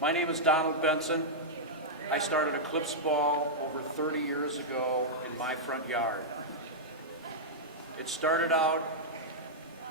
My name is Donald Benson. I started Eclipse Ball over 30 years ago in my front yard. It started out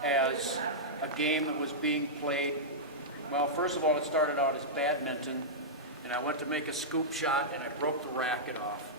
as a game that was being played. Well, first of all, it started out as badminton, and I went to make a scoop shot and I broke the racket off.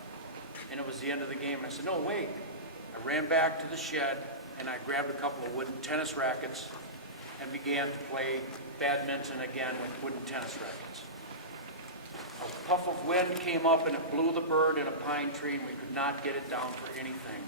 And it was the end of the game, and I said, no, wait. I ran back to the shed and I grabbed a couple of wooden tennis rackets and began to play badminton again with wooden tennis rackets. A puff of wind came up and it blew the bird in a pine tree, and we could not get it down for anything.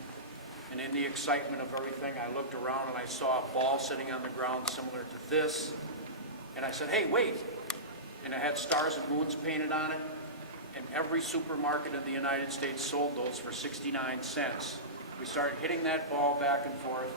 And in the excitement of everything, I looked around and I saw a ball sitting on the ground similar to this. And I said, hey, wait. And it had stars and moons painted on it. And every supermarket in the United States sold those for 69 cents. We started hitting that ball back and forth.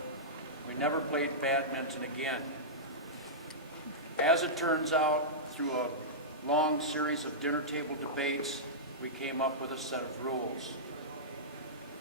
We never played badminton again. As it turns out, through a long series of dinner table debates, we came up with a set of rules.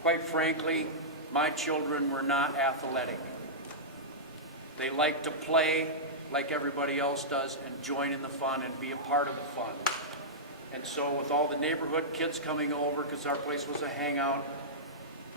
Quite frankly, my children were not athletic. They like to play like everybody else does and join in the fun and be a part of the fun. And so with all the neighborhood kids coming over, because our place was a hangout,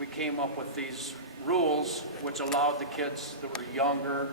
we came up with these rules which allowed the kids that were younger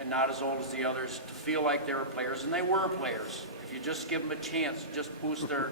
and not as old as the others to feel like they were players, and they were players. If you just give them a chance, just boost their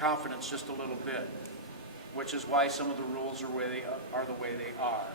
confidence just a little bit, which is why some of the rules are the way they are.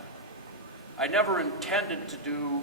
I never intended to do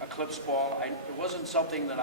Eclipse Ball. It wasn't something that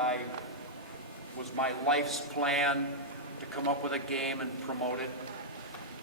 was my life's plan to come up with a game and promote it.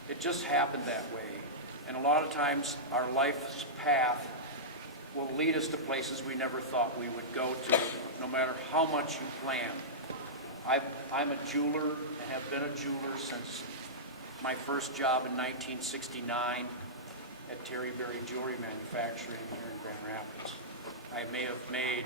It just happened that way. And a lot of times our life's path will lead us to places we never thought we would go to, no matter how much you plan. I'm a jeweler and have been a jeweler since my first job in 1969 at Terry Berry Jewelry Manufacturing here in Grand Rapids. I may have made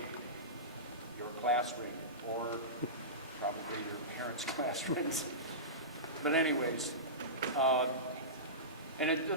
your class ring or probably your parents' class rings. But anyways,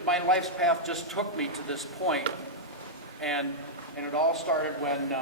my life's path just took me to this point, and it all started when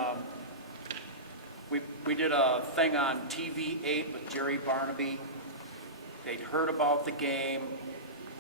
we did a thing on TV8 with Jerry Barnaby. They'd heard about the game.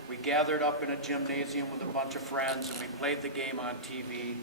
We gathered up in a gymnasium with a bunch of friends, and we played the game on TV.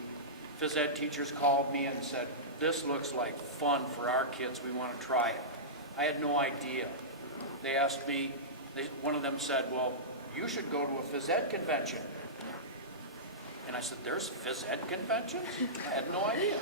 Phys ed teachers called me and said, this looks like fun for our kids. We want to try it. I had no idea. They asked me, one of them said, well, you should go to a phys ed convention. And I said, there's phys ed conventions? I had no idea.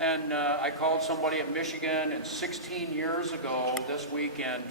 And I called somebody at Michigan, and 16 years ago this weekend,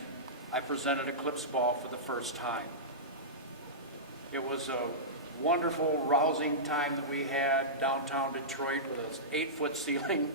I presented Eclipse Ball for the first time. It was a wonderful, rousing time that we had downtown Detroit with an 8-foot ceiling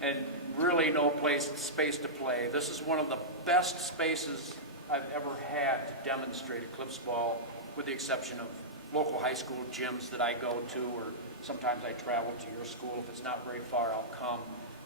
and really no space to play. This is one of the best spaces I've ever had to demonstrate Eclipse Ball, with the exception of local high school gyms that I go to, or sometimes I travel to your school. If it's not very far, I'll come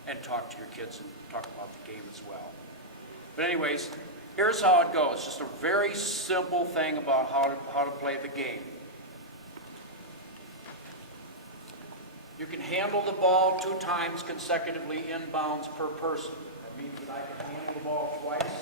and talk to your kids and talk about the game as well. But anyways, here's how it goes. Just a very simple thing about how to play the game. You can handle the ball 2 times consecutively inbounds per person. That means that I can handle the ball twice.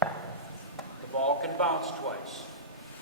The ball can bounce twice.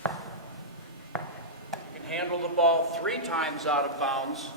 You can handle the ball 3 times out of bounds.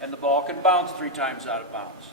And the ball can bounce 3 times out of bounds.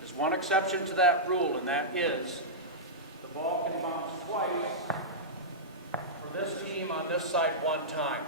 There's one exception to that rule, and that is the ball can bounce twice for this team on this side 1 time.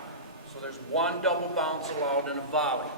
So there's 1 double bounce allowed in a volley.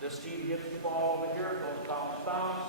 This team hits the ball over here, goes bounce, bounce.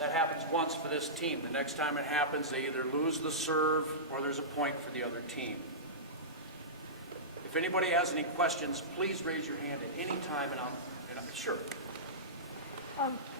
That happens once for this team. The next time it happens, they either lose the serve or there's a point for the other team. If anybody has any questions, please raise your hand at any time, and I'm sure.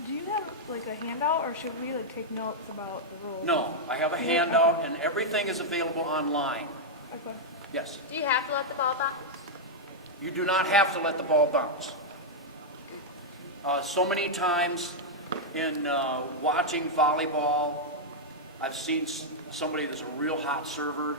Do you have like a handout, or should we like take notes about the rules? No, I have a handout, and everything is available online. Okay. Yes. Do you have to let the ball bounce? You do not have to let the ball bounce. So many times in watching volleyball, I've seen somebody that's a real hot server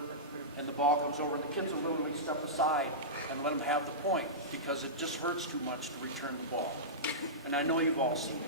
and the ball comes over, and the kids will literally step aside and let them have the point because it just hurts too much to return the ball. And I know you've all seen it.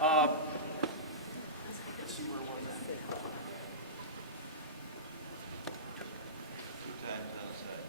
Let's see, where was that? 2 times outside.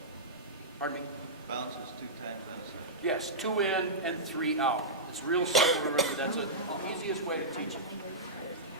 Pardon me? Bounces 2 times outside. Yes, 2 in and 3 out. It's real simple to remember. That's the easiest way to teach it.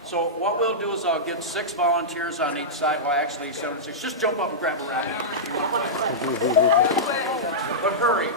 So what we'll do is I'll get 6 volunteers on each side. Well, actually 7 and 6. Just jump up and grab a racket. But hurry.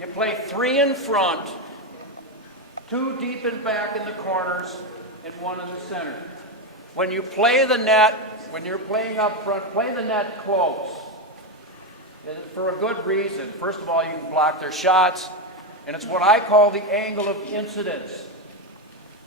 You play 3 in front, 2 deep and back in the corners, and 1 in the center. When you play the net, when you're playing up front, play the net close. And for a good reason. First of all, you can block their shots, and it's what I call the angle of incidence.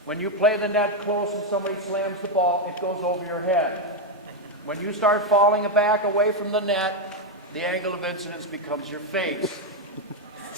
When you play the net close and somebody slams the ball, it goes over your head. When you start falling back away from the net, the angle of incidence becomes your face.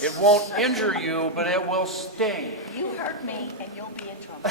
It won't injure you, but it will sting. You hurt me and you'll be in trouble.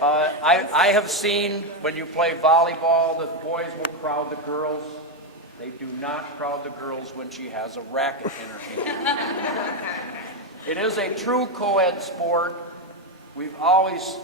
I have seen when you play volleyball, the boys will crowd the girls. They do not crowd the girls when she has a racket in her hand. It is a true co-ed sport. We've always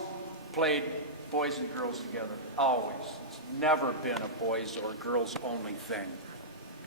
played boys and girls together, always. It's never been a boys or girls only thing.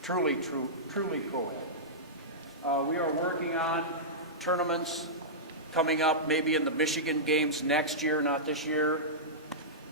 Truly co-ed. We are working on tournaments coming up maybe in the Michigan games next year, not this year.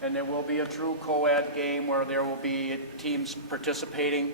And there will be a true co-ed game where there will be teams participating.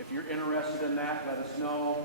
If you're interested in that, let us know.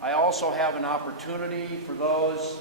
I also have an opportunity for those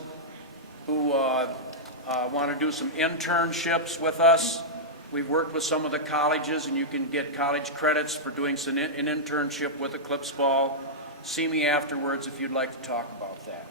who want to do some internships with us. We've worked with some of the colleges, and you can get college credits for doing an internship with Eclipse Ball. See me afterwards if you'd like to talk about that.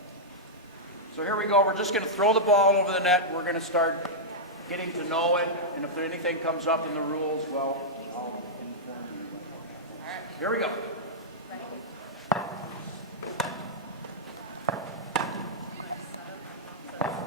So here we go. We're just going to throw the ball over the net. We're going to start getting to know it, and if anything comes up in the rules, well, I'll inform you. Here we go.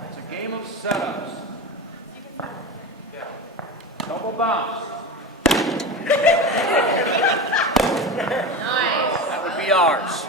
It's a game of setups. Double bounce. That would be ours.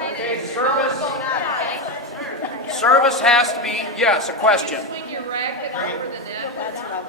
Okay, service has to be, yes, a question.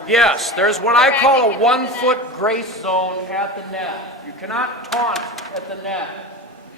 Yes, there's what I call a 1-foot grace zone at the net. You cannot taunt at the net.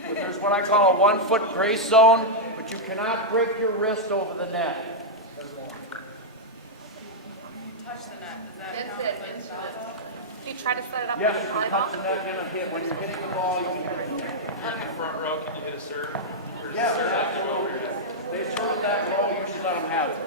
But there's what I call a 1-foot grace zone, but you cannot break your wrist over the net. Touch the net, does that count? If you try to set it up Yes, with you a can volleyball, touch the net and a hit. When you're hitting the ball, you can hit it. Front row, can you hit a serve? Yeah, absolutely. They serve that low, you should let them have it.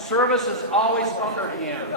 Service is always underhand.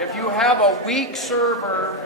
If you have a weak server,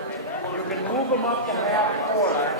you can move them up to half court.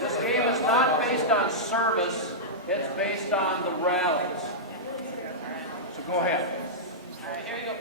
This game is not based on service, it's based on the rallies. So go ahead. All right, here we go.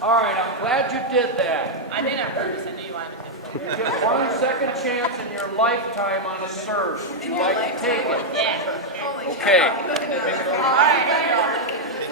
All right, I'm glad you did that. I did on purpose, I knew you wanted to. You get 1 second chance in your lifetime on a serve. Would you like to take it? Yeah. Okay. Can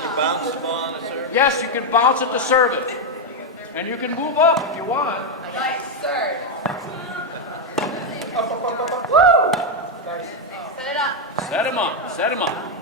you bounce the ball on a serve? Yes, you can bounce it to serve it. And you can move up if you want. Nice, serve. Woo! Set it up. Set him up. Set him up.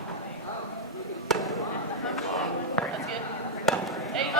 That's good. There you go.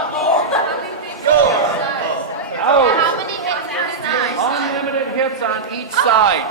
Oh, how many hits are nine? unlimited hits on each side.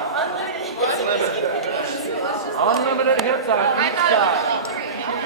Unlimited hits on each side.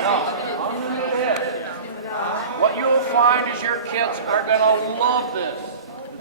No, unlimited hits. What you will find is your kids are going to love this.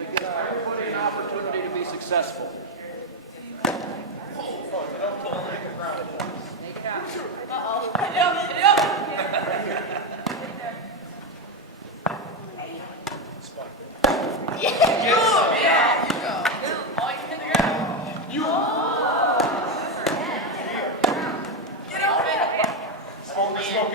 It gives everybody an opportunity to be successful.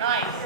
Nice.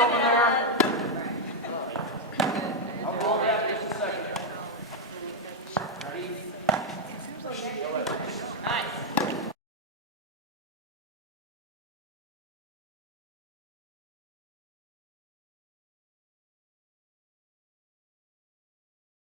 over there.